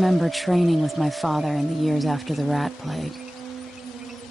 remember training with my father in the years after the rat plague.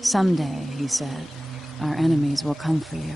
Someday, he said, our enemies will come for you.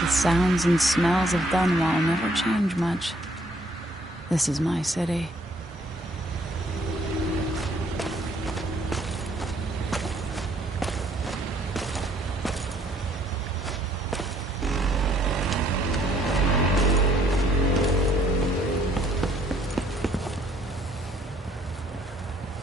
The sounds and smells of Dunwall never change much. This is my city.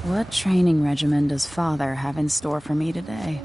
What training regimen does Father have in store for me today?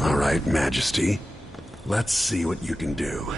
All right, Majesty. Let's see what you can do.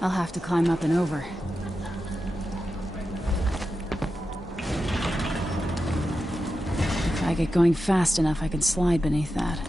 I'll have to climb up and over. If I get going fast enough, I can slide beneath that.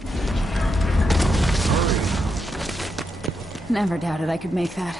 Never doubted I could make that.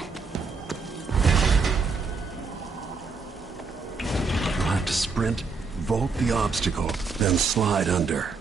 You'll have to sprint, vault the obstacle, then slide under.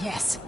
Yes.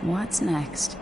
What's next?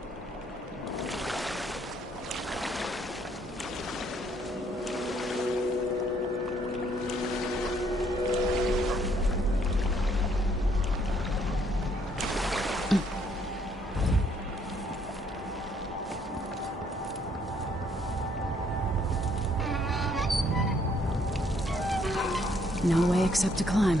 No way except to climb.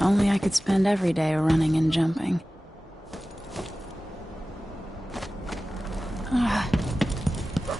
Only I could spend every day running and jumping.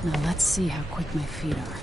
Now let's see how quick my feet are.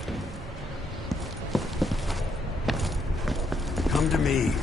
Come to me.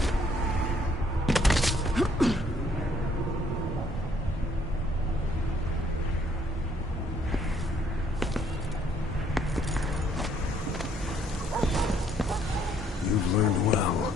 You've learned well.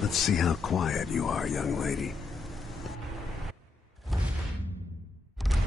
Let's see how quiet you are, young lady.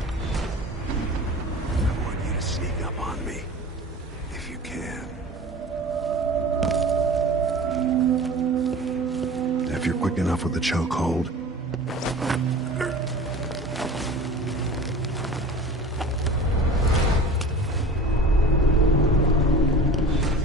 I want you to sneak up on me, if you can. If you're quick enough with the chokehold.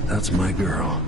That's my girl.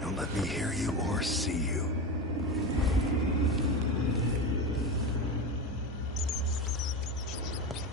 Don't let me hear you or see you.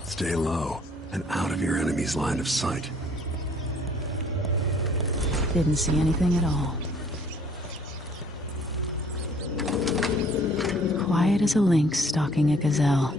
Stay low and out of your enemy's line of sight. Didn't see anything at all. Quiet as a lynx stalking a gazelle.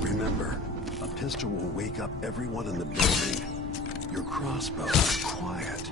Remember, a pistol will wake up everyone in the building. Your crossbow is quiet.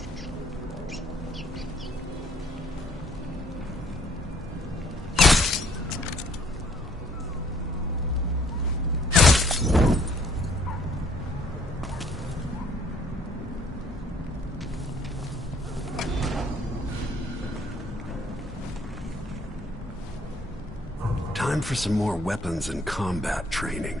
Time for some more weapons and combat training.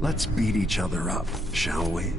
Let's beat each other up, shall we?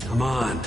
Come on.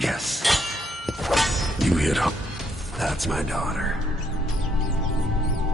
Yes. You hit him. That's my daughter.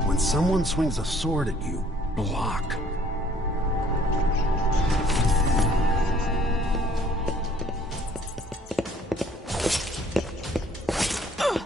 When someone swings a sword at you, block.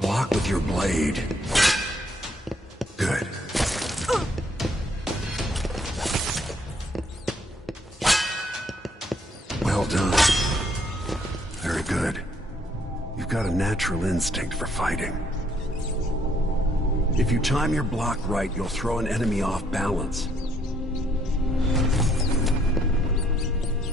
Block with your blade. Good. Well done. Very good. You've got a natural instinct for fighting. If you time your block right, you'll throw an enemy off balance.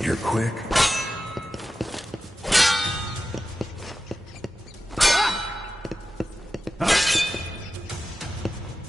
You're quick.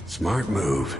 Smart move.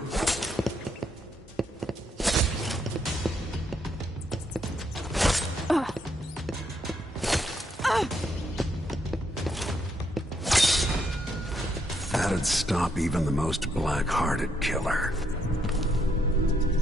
That'd stop even the most black-hearted killer.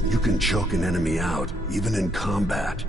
You can choke an enemy out, even in combat.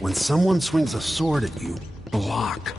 When someone swings a sword at you, block.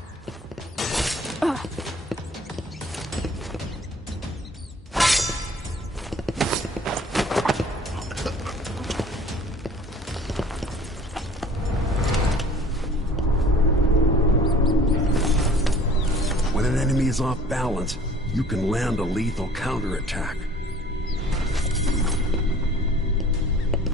When an enemy is off balance, you can land a lethal counterattack.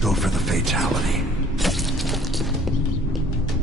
Go for the fatality.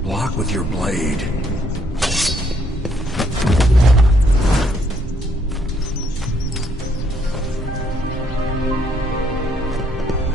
Block with your blade.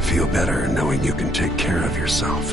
Feel better knowing you can take care of yourself.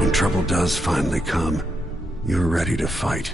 When trouble does finally come, you're ready to fight.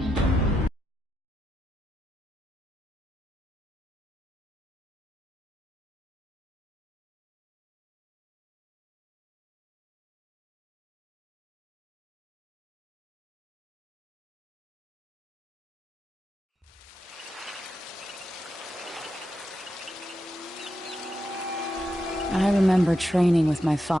I remember training with my father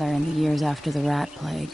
in the years after the rat plague.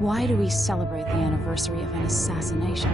Why do we celebrate the anniversary of an assassination?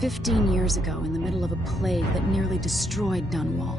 15 years ago, in the middle of a plague that nearly destroyed Dunwall,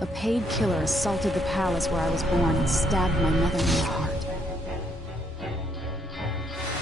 a paid killer assaulted the palace where I was born and stabbed my mother in the heart.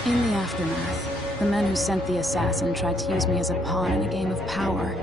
In the aftermath, the men who sent the assassin tried to use me as a pawn in a game of power.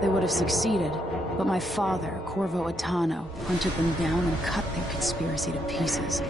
They would have succeeded, but my father, Corvo Attano, hunted them down and cut their conspiracy to pieces.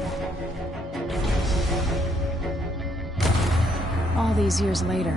All these years later,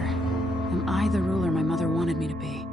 am I the ruler my mother wanted me to be?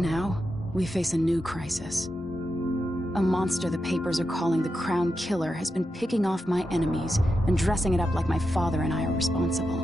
Now, we face a new crisis. A monster the papers are calling the Crown Killer has been picking off my enemies and dressing it up like my father and I are responsible.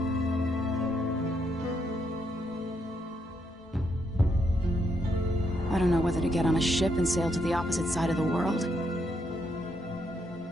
I don't know whether to get on a ship and sail to the opposite side of the world,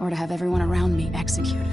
or to have everyone around me executed.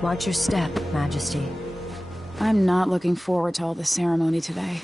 Watch your step, Majesty. I'm not looking forward to all the ceremony today.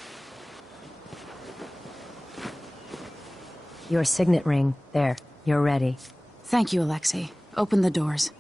Your signet ring. There. You're ready. Thank you, Alexei. Open the doors.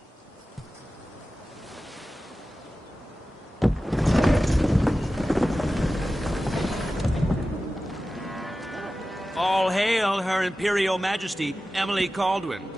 All hail Her Imperial Majesty, Emily Caldwin.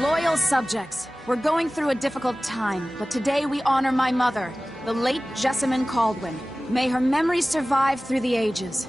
Loyal subjects, we're going through a difficult time, but today we honor my mother, the late Jessamine Caldwin. May her memory survive through the ages.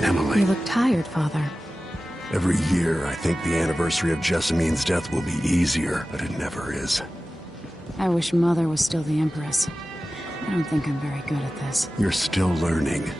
Emily. You look tired, Father. Every year, I think the anniversary of Jessamine's death will be easier, but it never is. I wish Mother was still the Empress. I don't think I'm very good at this. You're still learning.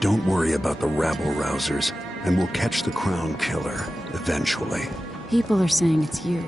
Don't worry about the rabble-rousers, and we'll catch the Crown Killer, eventually. People are saying it's you.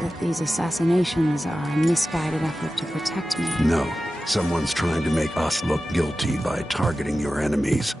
That these assassinations are a misguided effort to protect me. No. Someone's trying to make us look guilty by targeting your enemies.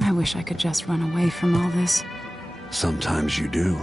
I wish I could just run away from all this. Sometimes you do.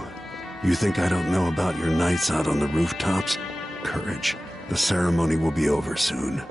You think I don't know about your nights out on the rooftops? Courage. The ceremony will be over soon.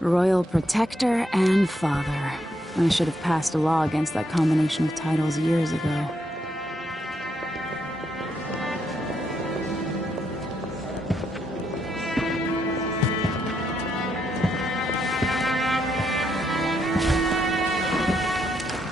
Royal Protector and Father. I should have passed a law against that combination of titles years ago.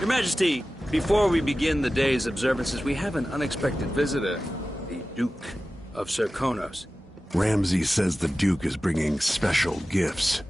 Your Majesty, before we begin the day's observances, we have an unexpected visitor, the Duke of Serkonos. Ramsay says the Duke is bringing special gifts.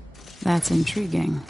That's intriguing.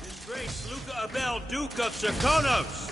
His Grace Luca Abel, Duke of Serkonos!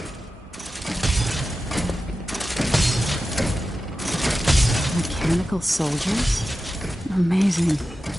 Mechanical soldiers? Amazing.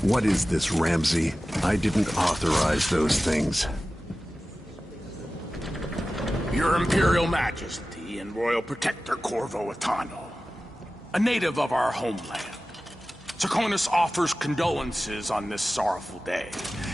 What is this, Ramsay? I didn't authorize those things. Your Imperial Majesty and Royal Protector Corvo Attano, a native of our homeland. Serkonos offers condolences on this sorrowful day,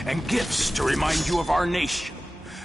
and gifts to remind you of our nation,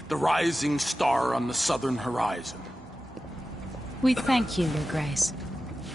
the rising star on the southern horizon. We thank you, Your Grace.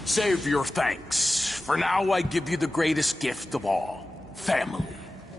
Save your thanks. For now, I give you the greatest gift of all, family.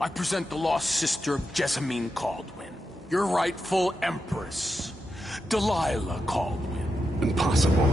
I present the lost sister of Jessamine Caldwin, your rightful Empress, Delilah Caldwin. Impossible.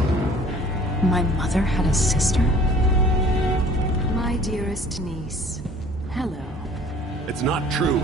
My mother had a sister? My dearest niece, hello. It's not true.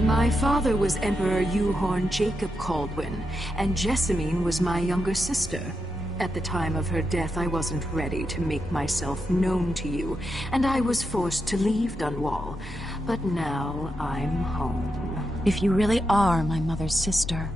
My father was Emperor Euhorn Jacob Caldwin, and Jessamine was my younger sister. At the time of her death, I wasn't ready to make myself known to you, and I was forced to leave Dunwall. But now I'm home. If you really are my mother's sister,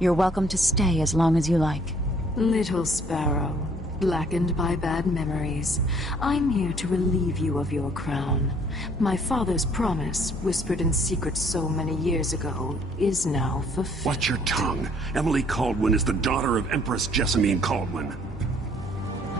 you're welcome to stay as long as you like. Little sparrow, blackened by bad memories, I'm here to relieve you of your crown. My father's promise, whispered in secret so many years ago, is now fulfilled. Watch your tongue. Emily Caldwin is the daughter of Empress Jessamine Caldwin.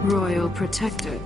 Royal Protector,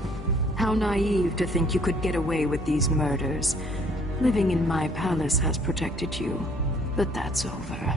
how naive to think you could get away with these murders. Living in my palace has protected you, but that's over.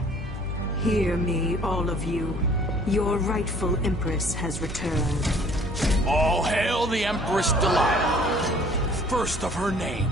Hear me, all of you. Your rightful Empress has returned. All hail the Empress Delilah, first of her name.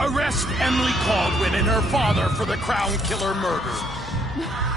Arrest Emily Caldwin and her father for the Crown Killer murder.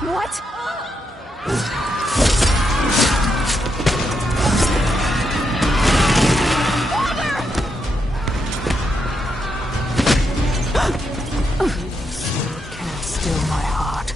What? Can't still my heart.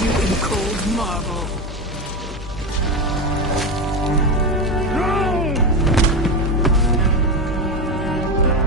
You in cold marble.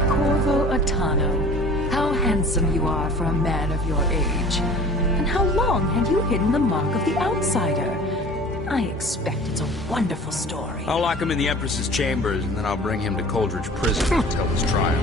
Corvo Atano, how handsome you are for a man of your age. And how long had you hidden the mark of the outsider? I expect it's a wonderful story. I'll lock him in the Empress's chambers, and then I'll bring him to Coldridge Prison to tell his trial.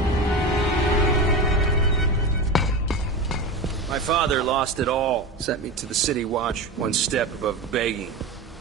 My father lost it all. Sent me to the City Watch, one step above begging.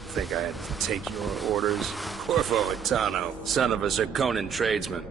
Think I had to take your orders? Corvo Atano, son of a Zirconan tradesman.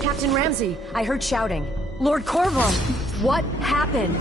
Captain Ramsey, I heard shouting. Lord Corvo, what happened?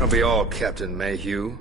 I'll be all, Captain Mayhew.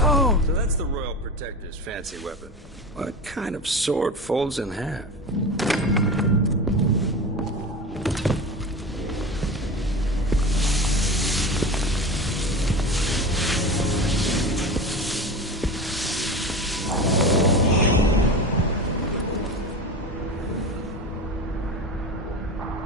Oh! So that's the Royal Protector's fancy weapon. What kind of sword folds in half?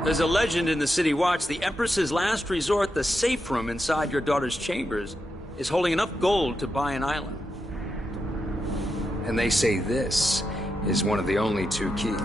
There's a legend in the City Watch, the Empress's last resort, the safe room inside your daughter's chambers, is holding enough gold to buy an island. And they say this is one of the only 2 keys.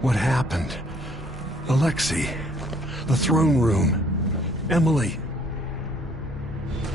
What happened? Alexei, the throne room, Emily.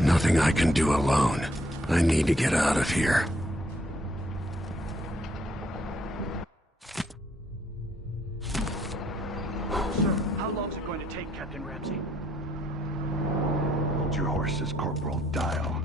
Nothing I can do alone. I need to get out of here. Sir, how long's it going to take, Captain Ramsey? Hold your horses, Corporal Dial.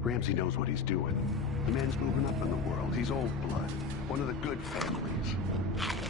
Ramsey knows what he's doing. The man's moving up in the world. He's old blood. One of the good families.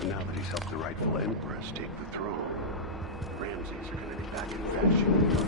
And now that he's helped the rightful Empress take the throne, Ramseys are gonna be back in fashion.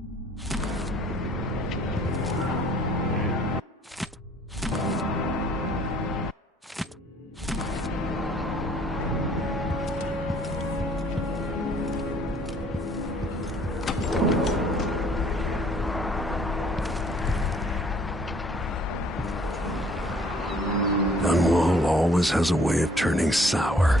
Dunwall always has a way of turning sour,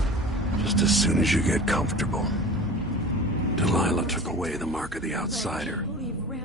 just as soon as you get comfortable. Delilah took away the mark of the outsider.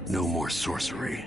No more sorcery.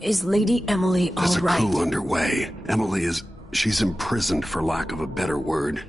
Is Lady Emily all There's a right? coup underway. She's imprisoned for lack of a better word.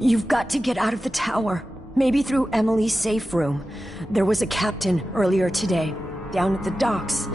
You've got to get out of the tower. Maybe through Emily's safe room. There was a captain earlier today, down at the docks,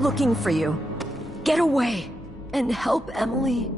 looking for you. Get away and help Emily.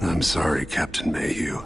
I'm sorry, Captain Mayhew.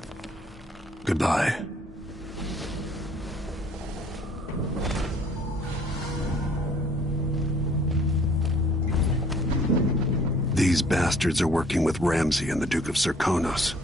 Goodbye. These bastards are working with Ramsey and the Duke of Zirconos.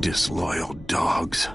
Disloyal dogs.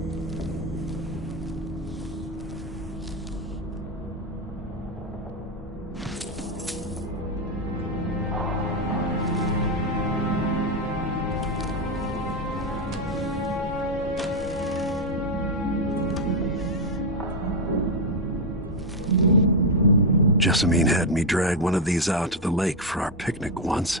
Jessamine had me drag one of these out to the lake for our picnic once.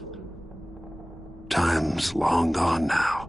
Time's long gone now.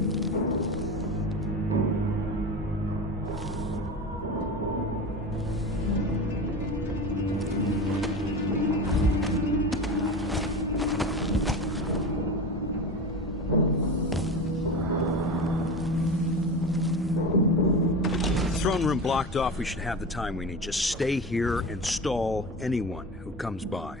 Throne room blocked off, we should have the time we need. Just stay here and stall anyone who comes by.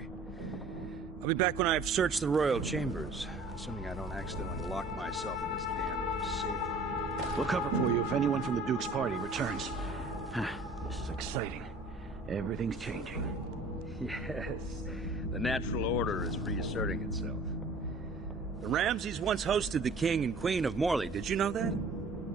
I'll be back when I've searched the royal chambers, assuming I don't accidentally lock myself in this damn safe room. We'll cover for you if anyone from the Duke's party returns. This is exciting. Everything's changing. Yes, the natural order is reasserting itself. The Ramseys once hosted the King and Queen of Morley, did you know that?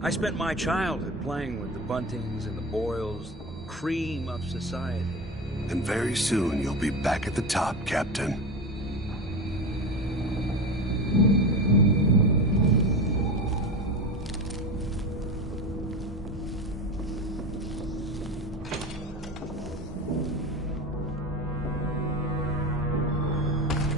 I spent my childhood playing with the Buntings and the Boyles, the cream of society. And very soon you'll be back at the top, Captain.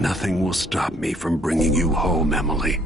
Nothing will stop me from bringing you home, Emily.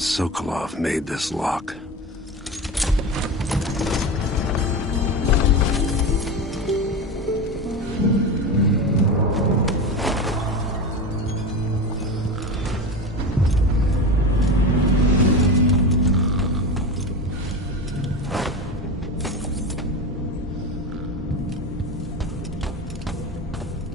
son Sokolov made this lock.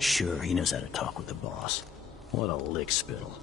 Sure, he knows how to talk with the boss. What a lick spittle.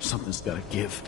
Something's gotta give.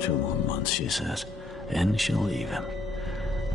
Two more months, she says, and she'll leave him.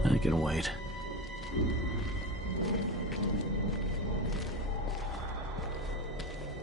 I can wait.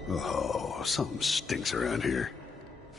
Oh, something stinks around here.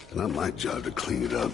It's not my job to clean it up.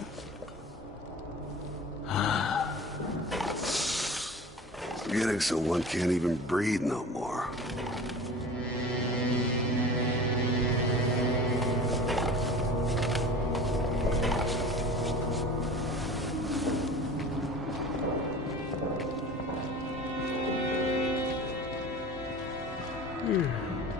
Getting so one can't even breathe no more.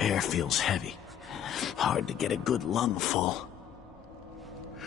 Air feels heavy. Hard to get a good lung full.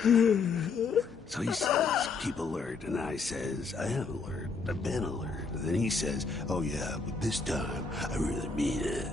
So he says, keep alert, and I says, I am alert. I've been alert. And then he says, oh yeah, but this time, I really mean it.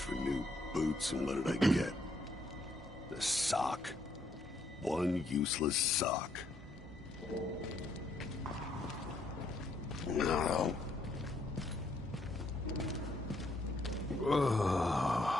For new boots, and what did I get? The sock. One useless sock. No. Ugh.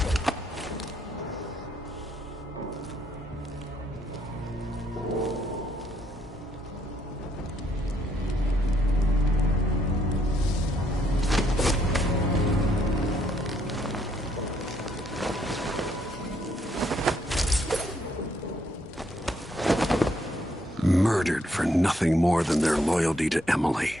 Murdered for nothing more than their loyalty to Emily.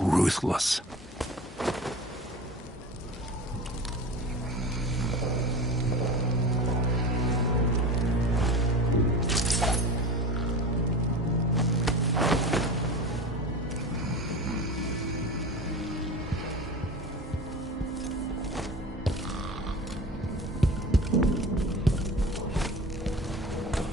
Ruthless.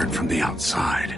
hard from the outside.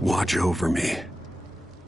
Watch over me.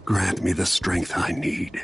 Grant me the strength I need.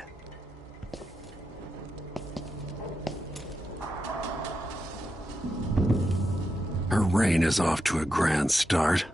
Her reign is off to a grand start.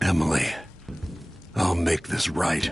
Emily. I'll make this right.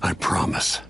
I promise.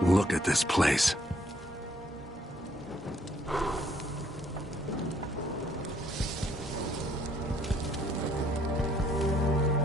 Look at this place.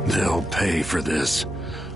They'll pay for this,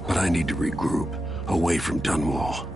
but I need to regroup away from Dunwall.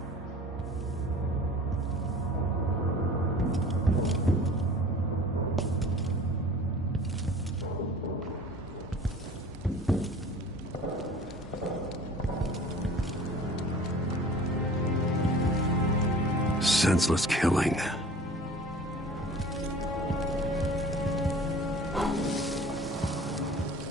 Senseless killing.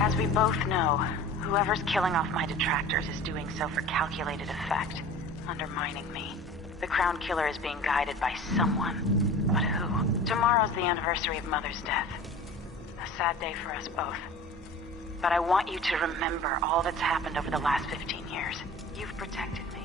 As we both know, whoever's killing off my detractors is doing so for calculated effect, undermining me. The Crown Killer is being guided by someone. But who? Tomorrow's the anniversary of Mother's death. A sad day for us both. But I want you to remember all that's happened over the last 15 years. You've protected me,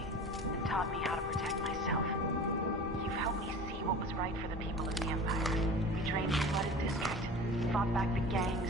and taught me how to protect myself. You've helped me see what was right for the people of the Empire. We drained the flooded district, fought back the gangs,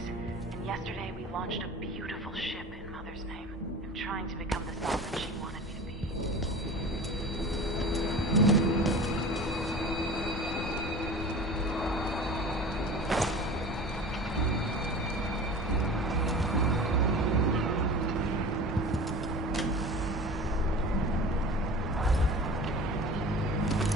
and yesterday we launched a beautiful ship in Mother's name. I'm trying to become the sovereign she wanted me to be.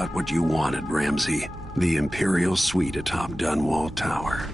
got what you wanted, Ramsey. The Imperial Suite atop Dunwall Tower.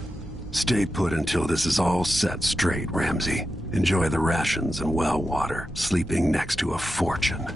Stay put until this is all set straight, Ramsey. Enjoy the rations and well water, sleeping next to a fortune.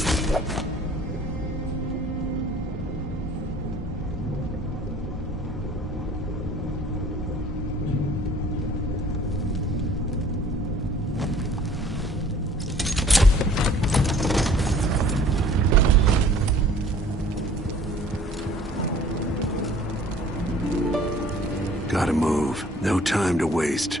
Gotta move. No time to waste.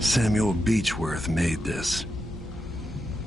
Samuel Beechworth made this.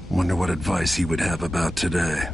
Wonder what advice he would have about today.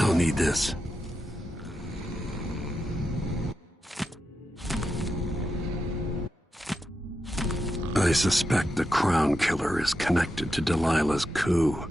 I'll need this. I suspect the Crown Killer is connected to Delilah's coup.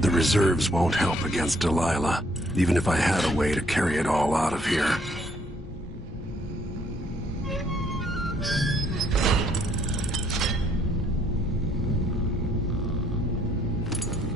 The reserves won't help against Delilah, even if I had a way to carry it all out of here.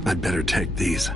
I'd better take these.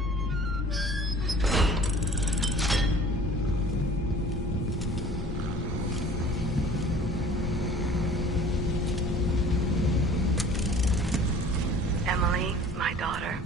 Emily, my daughter,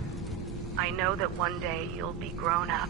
I know that one day you'll be grown up,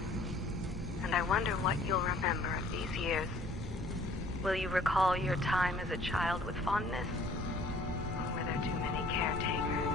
and I wonder what you'll remember of these years. Will you recall your time as a child with fondness? Or were there too many caretakers,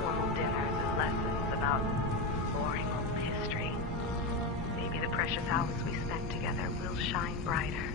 formal dinners and lessons about boring old history? Maybe the precious hours we spent together will shine brighter.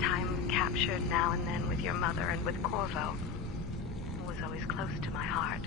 Time captured now and then with your mother and with Corvo, who was always close to my heart.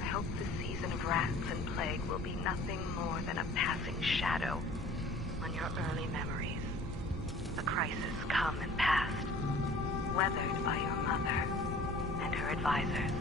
I hope the season of rats and plague will be nothing more than a passing shadow on your early memories. A crisis come and passed, weathered by your mother and her advisors.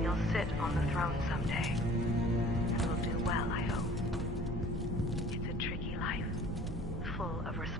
You'll sit on the throne someday, and will do well, I hope. It's a tricky life.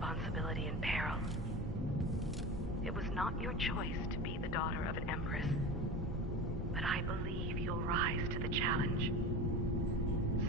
responsibility in peril. It was not your choice to be the daughter of an empress, but I believe you'll rise to the challenge.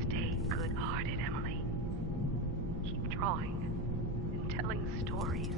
Stay good-hearted, Emily. Keep drawing and telling stories,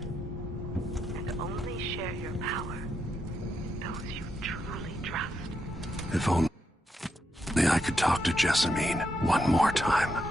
and only share your power with those you truly trust. If only I could talk to Jessamine one more time.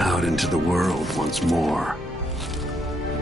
Out into the world once more.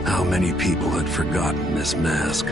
How many people had forgotten this mask?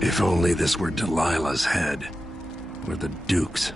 If only this were Delilah's head, or the Duke's.